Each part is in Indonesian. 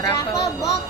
Travel box.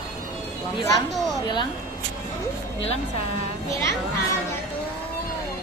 Bilang, Satu. bilang, bilang Bilang salah jatuh.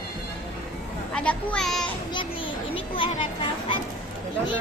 Ada kue. Lihat nih, ini kue red velvet. Ini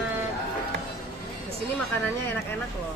Di sini makanannya enak-enak loh.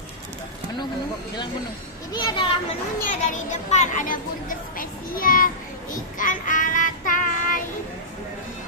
menu, bilang menu. ini adalah menunya dari depan. Ada burger spesial, ikan ala Thai,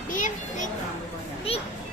beef stick,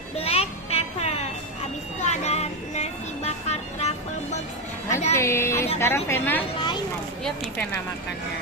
black pepper. Habis itu ada nasi bakar truffle box. Oke, sekarang banyak Vena. yang lain. Lihat nih Vena makannya.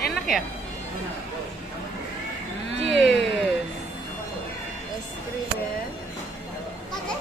Enak ya? Cheers. Es krim ya.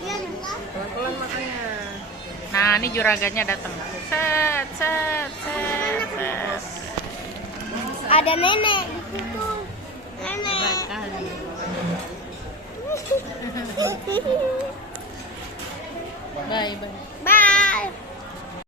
Iya, Nila. Pelan-pelan makannya. Nah, ini juragannya datang. Set, set, set, set. Ada nenek di situ. Nenek. Hebat kali. Bye, bye. Bye.